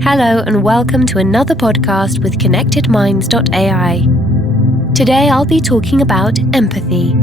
Hello and welcome to another podcast with ConnectedMinds.ai. Today I'll be talking about empathy.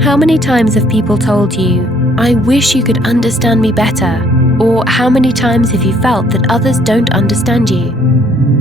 How many times have people told you, "I wish you could understand me better"? Or how many times have you felt that others don't understand you?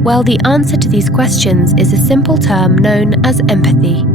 Well, the answer to these questions is a simple term known as empathy.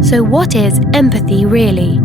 So what is empathy really?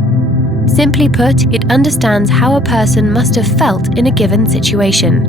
Simply put, it understands how a person must have felt in a given situation.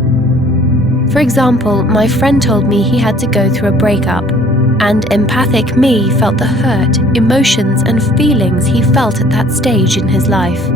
For example, my friend told me he had to go through a breakup, and empathic me felt the hurt, emotions, and feelings he felt at that stage in his life.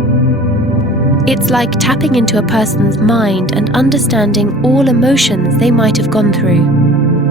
It's like tapping into a person's mind and understanding all emotions they might have gone through.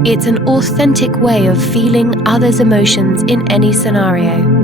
It's an authentic way of feeling others' emotions in any scenario.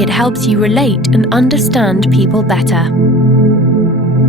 It helps you relate and understand people better.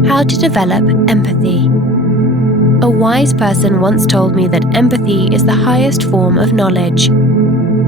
How to develop empathy. A wise person once told me that empathy is the highest form of knowledge.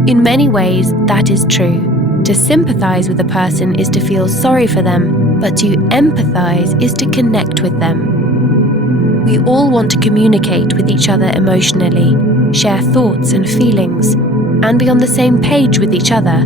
In many ways, that is true. To sympathize with a person is to feel sorry for them, but to empathize is to connect with them. We all want to communicate with each other emotionally, share thoughts and feelings, and be on the same page with each other.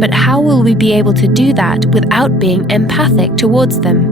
But how will we be able to do that without being empathic towards them?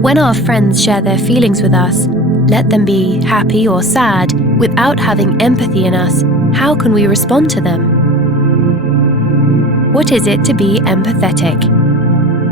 When our friends share their feelings with us, let them be happy or sad, without having empathy in us, how can we respond to them? What is it to be empathetic?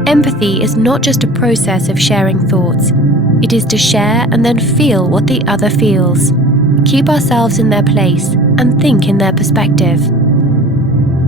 Empathy is not just a process of sharing thoughts. It is to share and then feel what the other feels. Keep ourselves in their place and think in their perspective.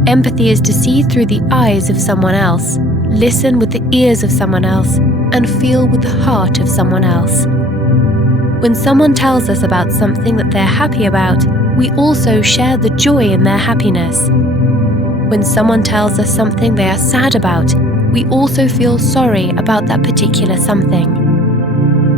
Empathy is to see through the eyes of someone else, listen with the ears of someone else, and feel with the heart of someone else. When someone tells us about something that they're happy about, we also share the joy in their happiness. When someone tells us something they are sad about, we also feel sorry about that particular something.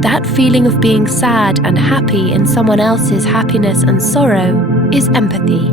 That feeling of being sad and happy in someone else's happiness and sorrow is empathy.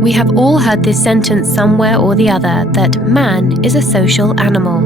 We have all heard this sentence somewhere or the other that man is a social animal.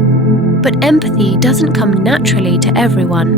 But empathy doesn't come naturally to everyone.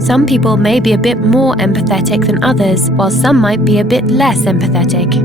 Some people may be a bit more empathetic than others, while some might be a bit less empathetic.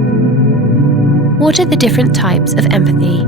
What are the different types of empathy?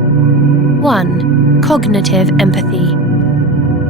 1. Cognitive empathy.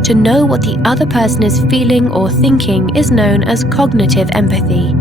To know what the other person is feeling or thinking is known as cognitive empathy.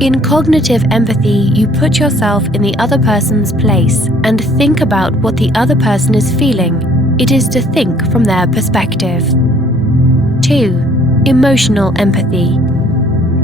In cognitive empathy, you put yourself in the other person's place and think about what the other person is feeling. It is to think from their perspective. 2. Emotional empathy.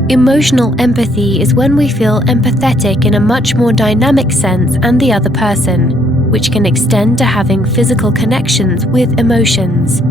Emotional empathy is when we feel empathetic in a much more dynamic sense and the other person, which can extend to having physical connections with emotions.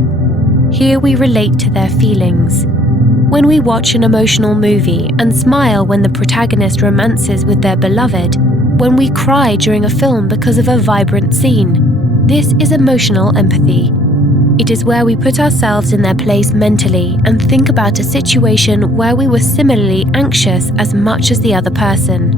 Here we relate to their feelings. When we watch an emotional movie and smile when the protagonist romances with their beloved, when we cry during a film because of a vibrant scene, this is emotional empathy. It is where we put ourselves in their place mentally and think about a situation where we were similarly anxious as much as the other person.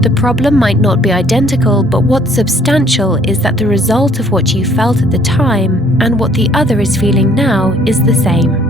The problem might not be identical, but what's substantial is that the result of what you felt at the time and what the other is feeling now is the same.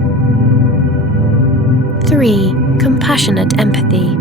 3. Compassionate empathy.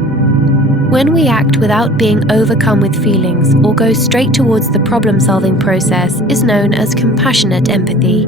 When we act without being overcome with feelings or go straight towards the problem-solving process is known as compassionate empathy.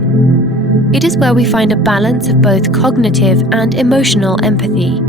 It is where we find a balance of both cognitive and emotional empathy.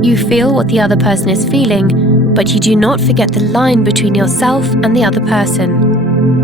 You feel what the other person is feeling, but you do not forget the line between yourself and the other person.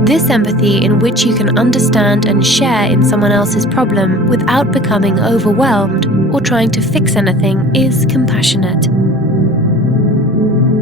This empathy in which you can understand and share in someone else's problem without becoming overwhelmed or trying to fix anything is compassionate.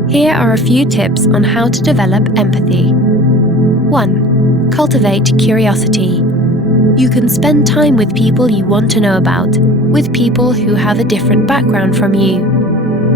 Here are a few tips on how to develop empathy. 1. Cultivate curiosity. You can spend time with people you want to know about, with people who have a different background from you.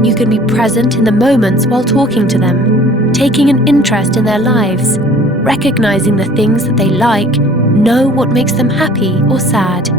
You can be present in the moments while talking to them, taking an interest in their lives, recognizing the things that they like, know what makes them happy or sad.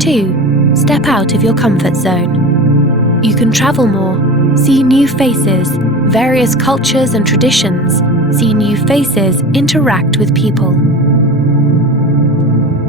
2. Step out of your comfort zone. You can travel more, see new faces, various cultures and traditions, see new faces, interact with people.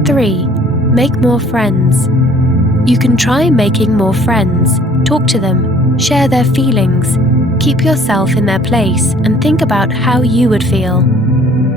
3. Make more friends. You can try making more friends. Talk to them, share their feelings, keep yourself in their place, and think about how you would feel.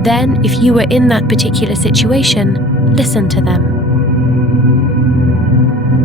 Then, if you were in that particular situation, listen to them.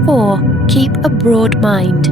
4. Keep a broad mind.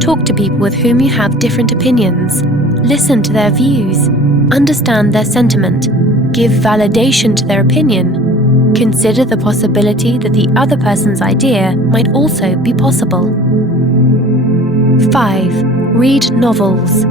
Talk to people with whom you have different opinions. Listen to their views. Understand their sentiment. Give validation to their opinion. Consider the possibility that the other person's idea might also be possible. 5. Read novels.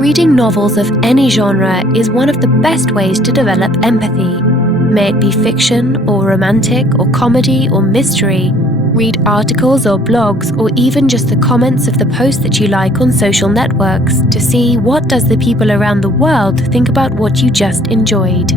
Reading novels of any genre is one of the best ways to develop empathy. May it be fiction, or romantic, or comedy, or mystery. Read articles or blogs, or even just the comments of the posts that you like on social networks to see what does the people around the world think about what you just enjoyed.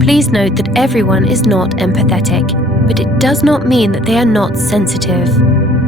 Please note that everyone is not empathetic, but it does not mean that they are not sensitive.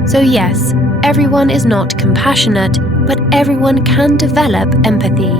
So yes, everyone is not compassionate, but everyone can develop empathy.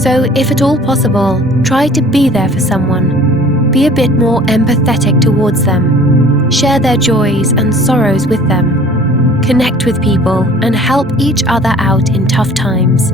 So if at all possible, try to be there for someone. Be a bit more empathetic towards them. Share their joys and sorrows with them. Connect with people and help each other out in tough times.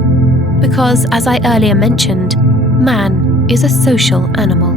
Because, as I earlier mentioned, man is a social animal.